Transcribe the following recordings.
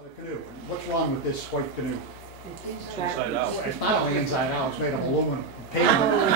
of the canoe. And what's wrong with this white canoe? Inside out. It's not only inside out, it's made of aluminum pavement.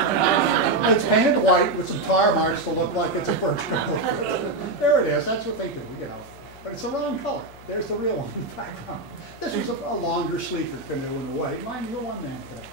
It's painted white with some tar marks to look like it's a birch canoe. There it is, that's what they do, you know. But it's the wrong color. There's the real one in the background. This was a longer, sleeker canoe in a way. Mine, you're one man canoe.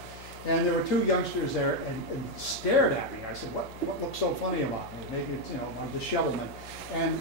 And there were two youngsters there and stared at me. I said, what looks so funny about me? Maybe it's, you know, my dishevelment. And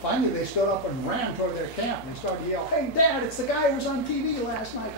finally they stood up and ran toward their camp and they started to yell, "Hey Dad, it's the guy who was on TV last night."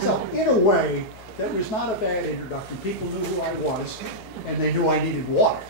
So in a way, that was not a bad introduction. People knew who I was and they knew I needed water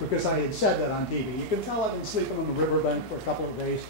because I had said that on TV. You can tell I've been sleeping on the riverbank for a couple of days.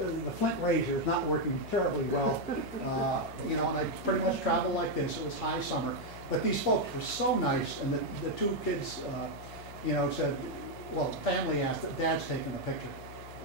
The Flint razor is not working terribly well, you know, and I pretty much traveled like this. It was high summer, but these folks were so nice, and the two kids, you know, said, well, the family asked, Dad's taking a picture.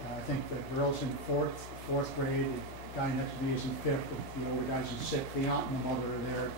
I think the girl's in fourth grade, the guy next to me is in fifth, the older guy's in sixth, the aunt and the mother are there.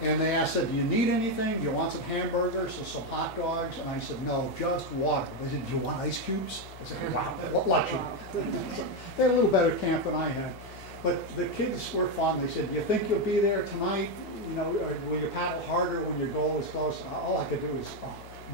And they asked, said, "Do you need anything? Do you want some hamburgers or some hot dogs?" And I said, "No, just water." They said, "Do you want ice cubes?" I said, "Wow, what luxury." They had a little better camp than I had. But the kids were fun. They said, "Do you think you'll be there tonight? You know, or will you paddle harder when your goal is close?" All I could do was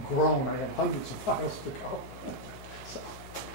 groan. I had hundreds of miles to go. So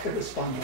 it was fun.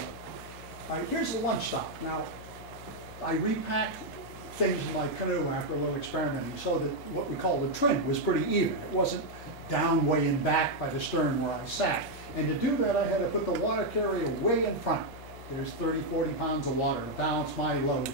All right, here's the lunch stop. Now, I repacked things in my canoe after a little experimenting so that what we call the trim was pretty even. It wasn't down way in back by the stern where I sat. And to do that, I had to put the water carrier way in front. There's 30, 40 pounds of water to balance my load.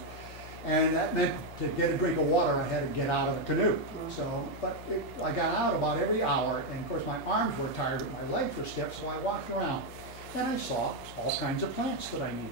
And that meant to get a drink of water, I had to get out of the canoe. So, but I got out about every hour, and of course my arms were tired, but my legs were stiff, so I walked around. And I saw all kinds of plants that I needed.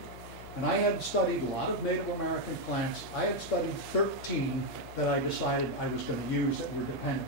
And I had studied a lot of Native American plants. I had studied 13 that I decided I was going to use that were dependent.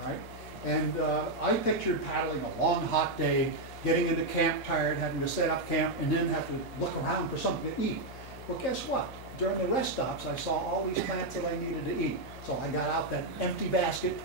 All right? And I pictured paddling a long, hot day, getting into camp tired, having to set up camp, and then have to look around for something to eat. Well, guess what? During the rest stops, I saw all these plants that I needed to eat. So I got out that empty basket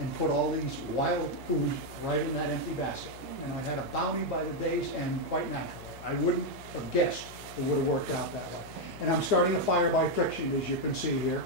and put all these wild foods right in that empty basket. And I had a bounty by the day's end quite naturally. I wouldn't have guessed it would have worked out that way. And I'm starting a fire by friction, as you can see here.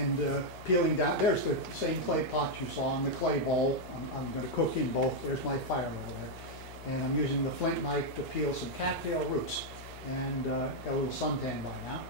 And peeling down, there's the same clay pot you saw in the clay bowl. I'm going to cook in both. There's my fire over there. And I'm using the flint knife to peel some cattail roots. And got a little suntan by now.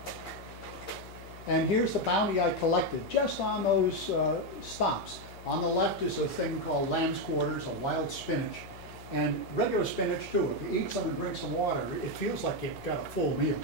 And here's the bounty I collected just on those stops. On the left is a thing called lamb's quarters, a wild spinach. And regular spinach too. If you eat some and drink some water, it feels like you've got a full meal.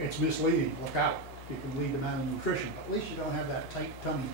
It's misleading. Look out. You can lead to malnutrition. But at least you don't have that tight tummy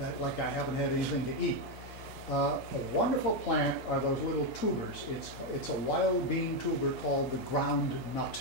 that like I haven't had anything to eat. A wonderful plant are those little tubers. It's a wild bean tuber called the ground nut.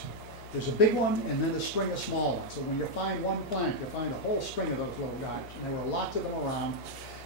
There's a big one and then a string of small ones. So when you find one plant, you find a whole string of those little guys. And there were lots of them around.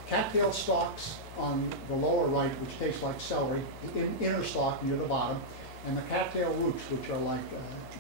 Cattail stalks on the lower right, which tastes like celery, the inner stalk near the bottom, and the cattail roots, which are like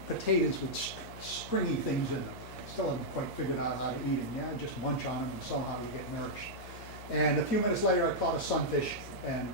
potatoes with stringy things in them. Still haven't quite figured out how to eat them. Yeah, just munch on them and somehow you get nourished. And a few minutes later, I caught a sunfish and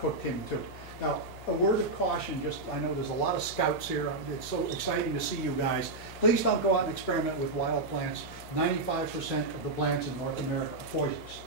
cooked him too. Now, a word of caution, just I know there's a lot of scouts here. It's so exciting to see you guys. Please don't go out and experiment with wild plants. 95% of the plants in North America are poisonous.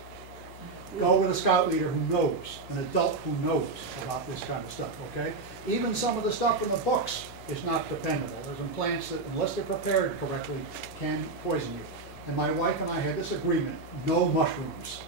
Go with a scout leader who knows, an adult who knows about this kind of stuff, okay? Even some of the stuff in the books is not dependable. There's some plants that, unless they're prepared correctly, can poison you. And my wife and I had this agreement, no mushrooms.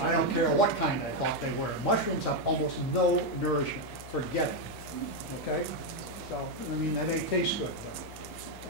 I don't care what kind I thought they were. Mushrooms have almost no nourishment. Forget it, okay? So, I mean, they taste good.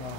But,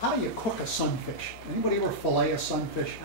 how do you cook a sunfish? Anybody ever fillet a sunfish?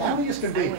Only as can be. You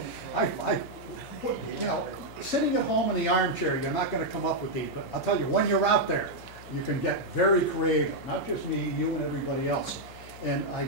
know, sitting at home in the armchair, you're not going to come up with these. But I'll tell you, when you're out there, you can get very creative. Not just me, you and everybody else. And I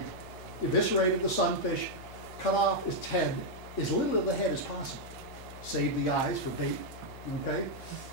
eviscerated the sunfish, cut off its head, as little of the head as possible. Save the eyes for bait, okay,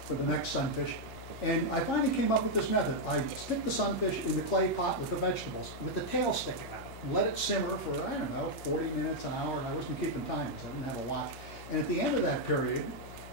for the next sunfish. And I finally came up with this method. I stick the sunfish in the clay pot with the vegetables, with the tail sticking out. Let it simmer for, I don't know, 40 minutes, an hour, and I wasn't keeping time because I didn't have a watch. And at the end of that period,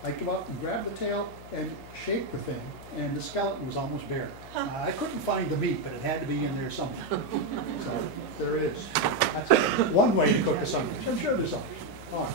I'd go up and grab the tail and shake the thing, and the skeleton was almost bare. I couldn't find the meat, but it had to be in there somewhere. So there it is. That's one way to cook a sunfish. I'm sure there's something. All right.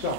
So,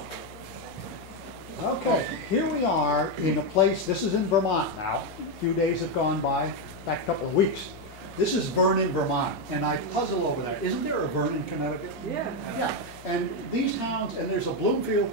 okay, here we are in a place, this is in Vermont now. A few days have gone by, in fact, a couple of weeks. This is Vernon, Vermont, and I puzzle over that. Isn't there a Vernon, Connecticut? Yeah. Yeah, and these towns, and there's a Bloomfield,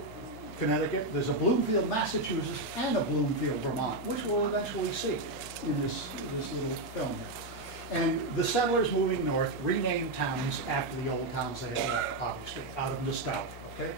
Connecticut, there's a Bloomfield, Massachusetts, and a Bloomfield, Vermont, which we'll eventually see in this little film here. And the settlers moving north renamed towns after the old towns they had left, obviously, out of nostalgia, okay?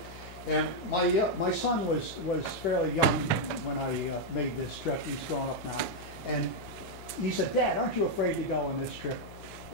And my son was fairly young when I made this trip. He's grown up now. And he said, "Dad, aren't you afraid to go on this trip?"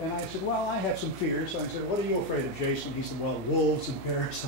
And I said, "Well, I have some fears." So I said, "What are you afraid of, Jason?" He said, "Well, wolves and bears."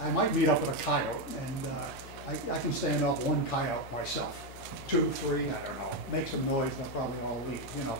I might meet up with a coyote, and I can stand off one coyote myself. 2, 3, I don't know. Make some noise, they'll probably all leave, you know.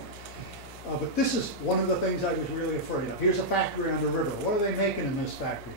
But this is one of the things I was really afraid of. Here's a factory on the river. What are they making in this factory?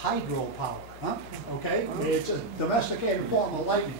Hydropower, huh? Okay? It's a domesticated form of lightning.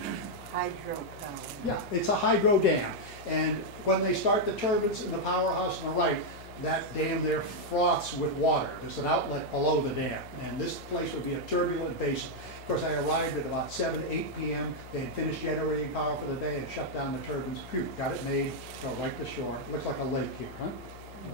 Hydropower. Yeah, it's a hydro dam. And when they start the turbines in the powerhouse on the right, that dam there froths with water. There's an outlet below the dam. And this place would be a turbulent basin. Of course, I arrived at about 7, 8 p.m. They had finished generating power for the day and shut down the turbines. Phew, got it made, go right to shore. Looks like a lake here, huh?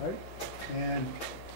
All right? And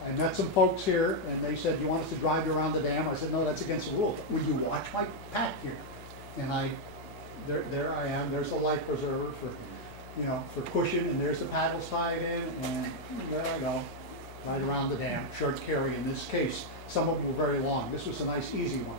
I met some folks here, and they said, "You want us to drive you around the dam?" I said, "No, that's against the rules. Would you watch my pack here?" And there I am. There's a life preserver for cushion, and there's the paddles tied in, and there I go, right around the dam. Short carry in this case. Some of them were very long. This was a nice, easy one.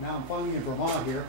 Now I'm finally in Vermont here.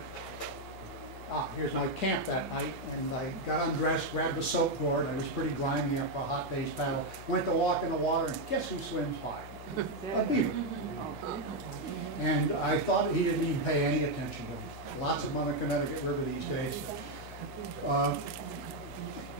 Here's my camp that night, and I got undressed, grabbed a soap board. I was pretty grimy after a hot day's paddle. Went to walk in the water, and guess who swims by? A beaver. And I thought he didn't even pay any attention to me. Lots of them on the Connecticut River these days.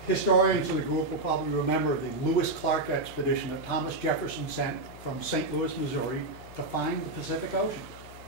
Historians of the group will probably remember the Lewis Clark expedition that Thomas Jefferson sent from St. Louis, Missouri, to find the Pacific Ocean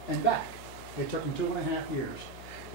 and back. It took him 2.5 years.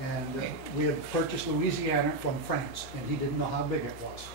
And we had purchased Louisiana from France, and he didn't know how big it was.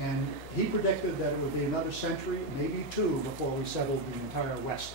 And he predicted that it would be another century, maybe 2, before we settled the entire West.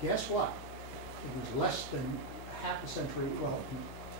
Guess what? It was less than half a century, well,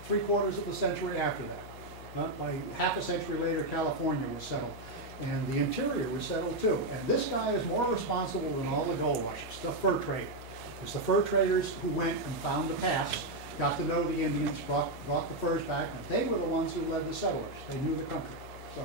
3/4 of a century after that. By half a century later, California was settled, and the interior was settled too. And this guy is more responsible than all the gold rushes, the fur trade. It's the fur traders who went and found the pass, got to know the Indians, brought the furs back, and they were the ones who led the settlers. They knew the country. So,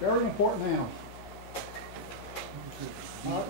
very important animal.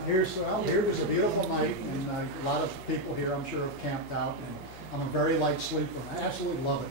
Here was a beautiful night, and a lot of people here, I'm sure, have camped out. And I'm a very light sleeper. I absolutely love it.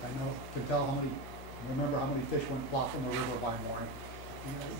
Remember how many fish went plop in the river by morning.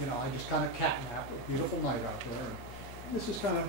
And, I just kind of catnap. A beautiful night out there. And this is kind of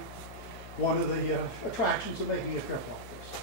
one of the attractions of making a trip like this.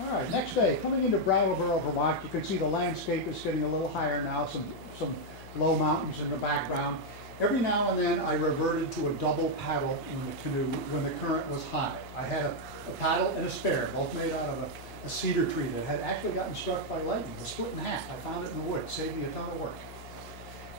All right, next day, coming into Brattleboro, Vermont, you can see the landscape is getting a little higher now, some low mountains in the background. Every now and then I reverted to a double paddle in the canoe when the current was high. I had a paddle and a spare, both made out of a cedar tree that had actually gotten struck by lightning. It was split in half. I found it in the woods, saved me a ton of work.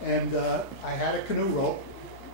And I had a canoe rope.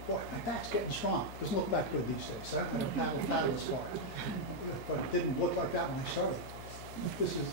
Boy, my back's getting strong. Doesn't look that good these days. I don't have a paddle this far. But it didn't look like that when I started. This is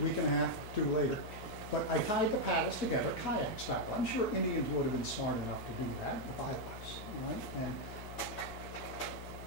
a week and a half, 2 later. But I tied the paddles together, kayak style. I'm sure Indians would have been smart enough to do that if I was, right? And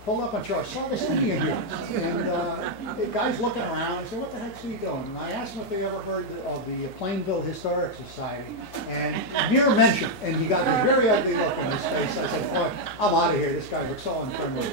pulled up on shore, saw this Indian here. And the guy's looking around and said, "What the heck's he doing?" And I asked him if they ever heard of the Plainville Historic Society. And mere mention, and he got a very ugly look on his face. I said, "Boy, I'm out of here. This guy looks so unfriendly."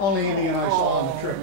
Only Indian I saw on the trip.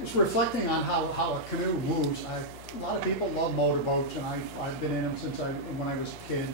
Just reflecting on how a canoe moves. A lot of people love motorboats, and I've been in them since when I was a kid.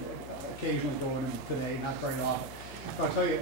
Occasionally go in them today, not very often. But I'll tell you,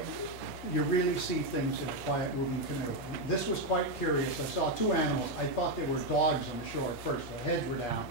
you really see things in a quiet moving canoe. This was quite curious. I saw 2 animals. I thought they were dogs on the shore at first. Their heads were down,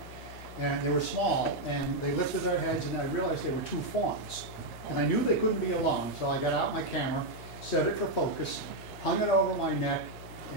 and they were small, and they lifted their heads, and I realized they were 2 fawns. And I knew they couldn't be alone, so I got out my camera, set it for focus, hung it over my neck,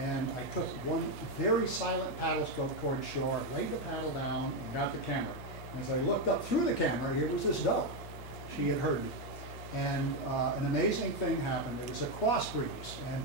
and I took one very silent paddle stroke toward shore, laid the paddle down, and got the camera. And as I looked up through the camera, here was this doe. She had heard me. And an amazing thing happened. It was a cross breeze, and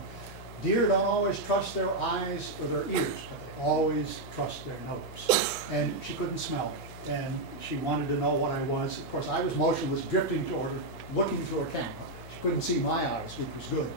deer don't always trust their eyes or their ears, but they always trust their nose. And she couldn't smell me, and she wanted to know what I was. Of course, I was motionless, drifting toward her, looking through her camera. She couldn't see my eyes, which was good.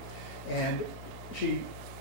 And she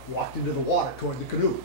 walked into the water toward the canoe,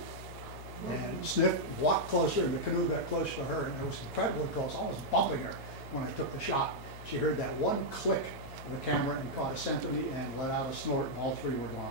and sniffed, walked closer, and the canoe got closer to her, and I was incredibly close, almost bumping her when I took the shot. She heard that one click of the camera and caught a scent of me and let out a snort, and all three were gone.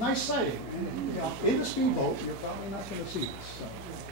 Nice sighting. And, you know, in the speedboat, you're probably not going to see this. So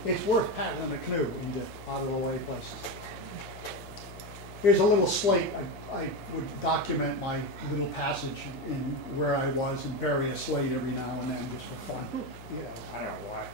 it's worth paddling a canoe into out of the way places. Here's a little slate. I would document my little passage in where I was and bury a slate every now and then just for fun. You know, I don't know why.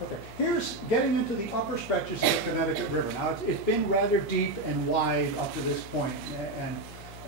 Okay, here's getting into the upper stretches of the Connecticut River. Now, it's been rather deep and wide up to this point, and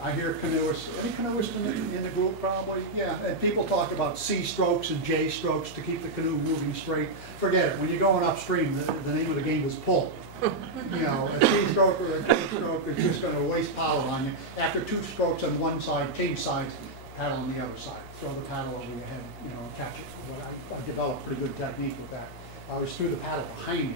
I hear canoeists, any canoeists in the group probably? Yeah, and people talk about C strokes and J strokes to keep the canoe moving straight. Forget it, when you're going upstream, the name of the game is pull. You know, a C stroke or a J stroke is just going to waste power on you. After two strokes on one side, change sides, paddle on the other side. Throw the paddle over your head, you know, and catch it. But I developed pretty good technique with that. I was through the paddle behind me,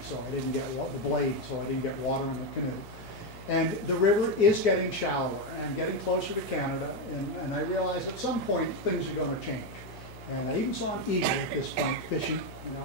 so I didn't get the blade, so I didn't get water in the canoe. And the river is getting shallower and getting closer to Canada, and I realized at some point things are going to change. And I even saw an eagle at this point fishing, you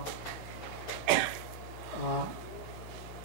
know.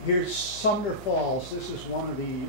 Here's Sumner Falls. This is one of the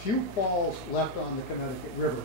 few falls left on the Connecticut River.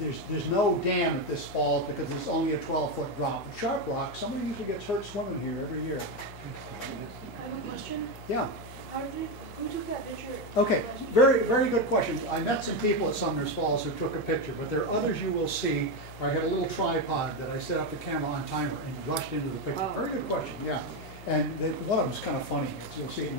There's no dam at this fall because it's only a 12-foot drop. Sharp Rock, somebody usually gets hurt swimming here every year. I have a question. Yeah. Who took that picture? Okay, very, very good question. I met some people at Sumner's Falls who took a picture, but there are others you will see where I had a little tripod that I set up the camera on timer and rushed into the picture. Oh. Very good question, yeah. And one of them is kind of funny, as you'll see in a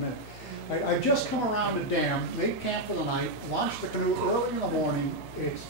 minute. I've just come around a dam, made camp for the night, launched the canoe early in the morning. It's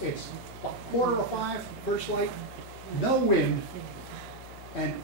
4:45, first light, no wind, and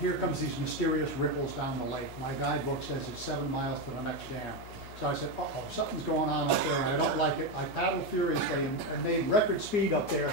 here comes these mysterious ripples down the lake. My guidebook says it's 7 miles to the next dam. So I said, uh-oh, something's going on up there, and I don't like it. I paddled furiously and made record speed up there.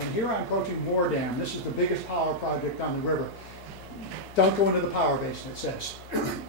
And here I'm approaching Moore Dam. This is the biggest power project on the river. Don't go into the power basin, it says,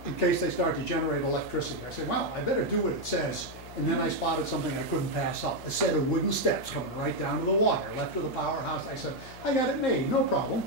in case they start to generate electricity. I said, well, I better do what it says. And then I spotted something I couldn't pass up. A set of wooden steps coming right down to the water, left of the powerhouse. I said, I got it made, no problem.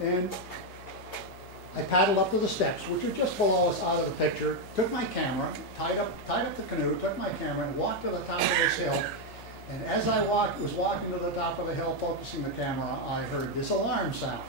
And I paddled up to the steps, which are just below us out of the picture, took my camera, tied up the canoe, took my camera, and walked to the top of this hill. And as I was walking to the top of the hill, focusing the camera, I heard this alarm sound.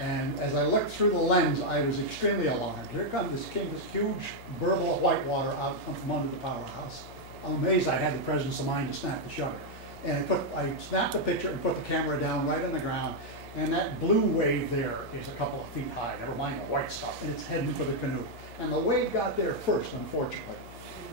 And as I looked through the lens, I was extremely alarmed. Here comes this huge burble of white water out from under the powerhouse. I'm amazed I had the presence of mind to snap the shutter. And I snapped the picture and put the camera down right on the ground. And that blue wave there is a couple of feet high, never mind the white stuff, and it's heading for the canoe. And the wave got there first, unfortunately.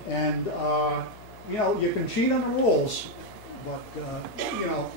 And, you know, you can cheat on the rules, but, you know,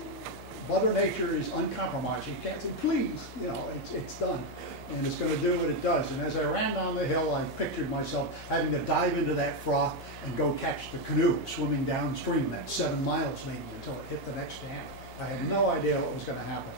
Mother Nature is uncompromising. You can't say, please, you know, it's done. And it's going to do what it does. And as I ran down the hill, I pictured myself having to dive into that froth and go catch the canoe swimming downstream, that 7 miles maybe, until it hit the next dam. I had no idea what was going to happen.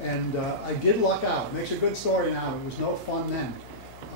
And I did luck out. It makes a good story now. It was no fun then.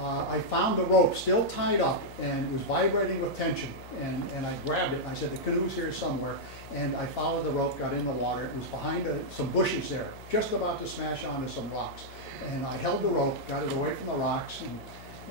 I found the rope still tied up and it was vibrating with tension. And I grabbed it and I said, the canoe's here somewhere. And I followed the rope, got in the water. It was behind some bushes there, just about to smash onto some rocks. And I held the rope, got it away from the rocks,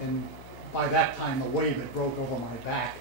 and by that time the wave had broke over my back.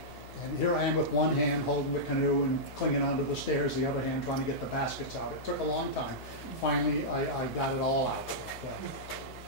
And here I am with one hand holding the canoe and clinging onto the stairs, the other hand trying to get the baskets out. It took a long time. Finally, I got it all out.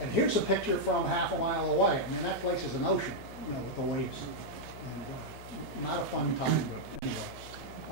And here's a picture from half a mile away. I mean, that place is an ocean, you know, with the waves. And not a fun time, but anyway.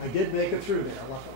I did make it through there, luckily.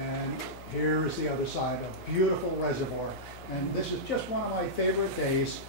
And here is the other side, a beautiful reservoir. And this is just one of my favorite days.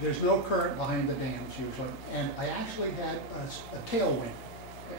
There's no current behind the dams usually. And I actually had a tailwind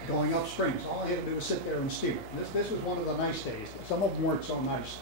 going upstream. So all I had to do was sit there and steer. This was one of the nice days. Some of them weren't so nice.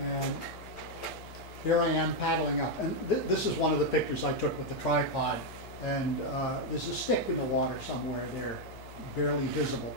And here I am paddling up. And this is one of the pictures I took with the tripod. And there's a stick in the water somewhere there, barely visible.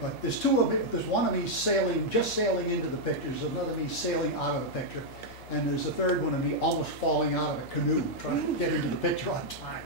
But there's two of me. There's one of me sailing, just sailing into the picture. There's another of me sailing out of the picture. And there's a third one of me almost falling out of a canoe, trying to get into the picture on time.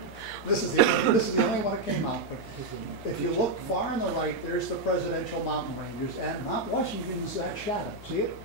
This is the only one that came out. But if you look far on the right, there's the presidential mountain ranges, and Mount Washington's that shadow. See it?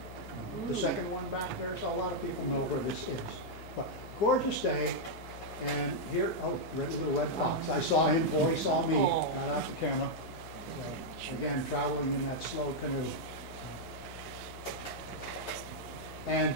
The second one back there. So a lot of people know where this is. But gorgeous day, and here, oh, little red fox. I saw him, boy, he saw me. Got out the camera. So, again, traveling in that slow canoe. And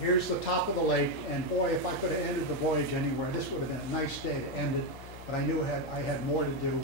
here's the top of the lake, and boy, if I could have ended the voyage anywhere, this would have been a nice day to end it, but I knew I had more to do.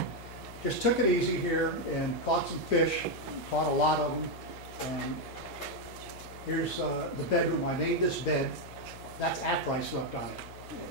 Just took it easy here and caught some fish, caught a lot of them, and here's the bedroom. I made this bed. That's after I slept on it.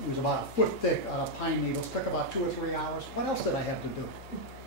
It was about a foot thick out of pine needles. Took about 2 or 3 hours. What else did I have to do?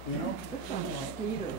You know? Mosquitoes.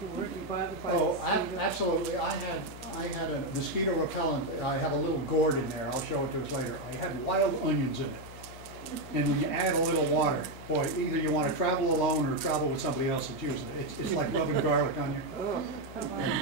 You bothered by Oh, mosquitoes? absolutely. I had a mosquito repellent. I have a little gourd in there. I'll show it to us later. I had wild onions in it. And when you add a little water, boy, either you want to travel alone or travel with somebody else that's using it. It's like rubbing garlic on you. Oh,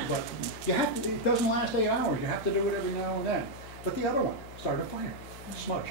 But you have to, it doesn't last 8 hours. You have to do it every now and then. But the other one, start a fire, smudge.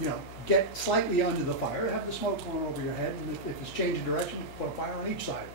You know, get slightly under the fire, have the smoke going over your head, and if it's changing direction, put a fire on each side.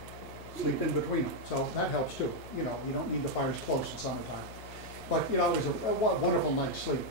Sleep in between them. So that helps too. You know, you don't need the fires close in summertime. But, you know, it was a wonderful night's sleep.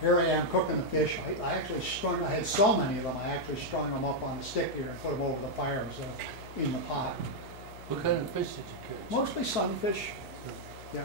Here I am cooking the fish. I actually strung, I had so many of them, I actually strung them up on a stick here and put them over the fires in the pot. What kind of fish did you catch? Mostly sunfish. Yeah.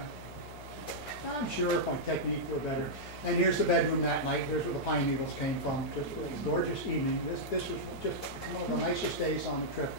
I'm sure if my technique were better. And here's the bedroom that night. Here's where the pine needles came from. Just a gorgeous evening. This was just one of the nicest days on the trip.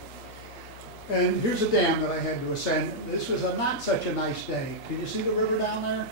And here's a dam that I had to ascend. This was not such a nice day. Can you see the river down there?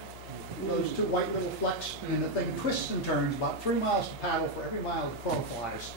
Those two white little flecks. And the thing twists and turns about 3 miles to paddle for every mile the crow flies.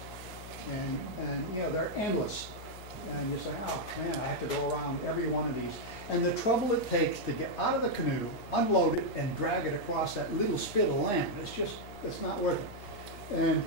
And you know, they're endless. And you say, oh man, I have to go around every one of these. And the trouble it takes to get out of the canoe, unload it, and drag it across that little spit of land, it's not worth it. And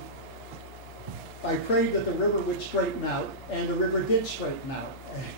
I prayed that the river would straighten out, and the river did straighten out.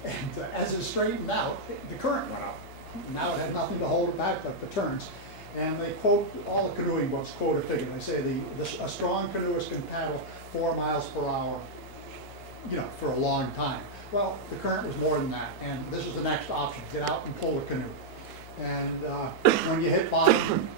And as it straightened out, the current went up. Now it had nothing to hold it back but the turns. And they quote, all the canoeing books quote a figure. They say a strong canoeist can paddle 4 miles per hour, you know, for a long time. Well, the current was more than that, and this is the next option: get out and pull the canoe. And when you hit bottom,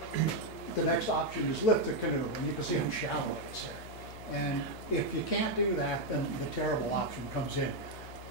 the next option is lift the canoe, and you can see how shallow it is there. And if you can't do that, then the terrible option comes in: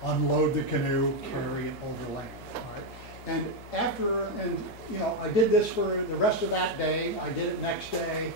unload the canoe, carry it over land. All right? And you know, I did this for the rest of that day. I did it next day,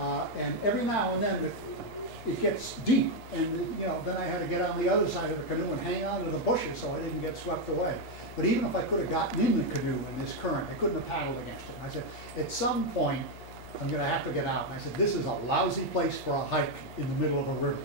and every now and then it gets deep, and you know, then I had to get on the other side of the canoe and hang on to the bushes so I didn't get swept away. But even if I could have gotten in the canoe in this current, I couldn't have paddled against it. And I said, at some point, I'm going to have to get out. And I said, this is a lousy place for a hike in the middle of a river.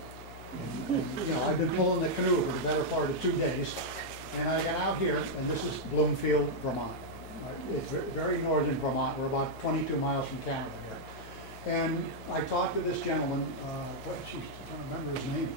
And, you know, I've been pulling the canoe for the better part of 2 days, and I got out here, and this is Bloomfield, Vermont. It's very northern Vermont. We're about 22 miles from Canada here. And I talked to this gentleman, I can't remember his name.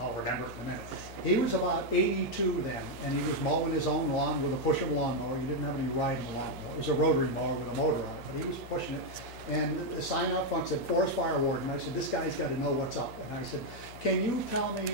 I'll remember it in a minute. He was about 82 then, and he was mowing his own lawn with a push-up lawnmower. He didn't have any riding lawnmower. It was a rotary mower with a motor on it, but he was pushing it. And the sign out front said, Forest Fire Warden. I said, this guy's got to know what's up. And I said, can you tell me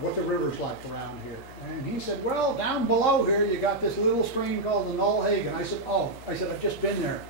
what the river's like around here? And he said, well, down below here, you got this little stream called the Nullhagen. I said, oh. I said, I've just been there.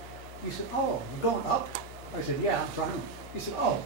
He said, oh, you're going up? I said, yeah, I'm trying. He said, oh.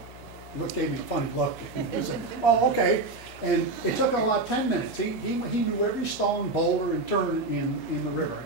He gave me a funny look. He said, oh, okay. And it took him about 10 minutes. He knew every stone, boulder, and turn in the river.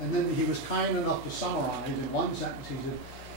And then he was kind enough to summarize in one sentence.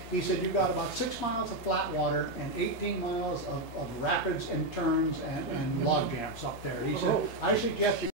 He said, you've got about 6 miles of flat water and 18 miles of rapids and turns and log jams up there. He said, I suggest you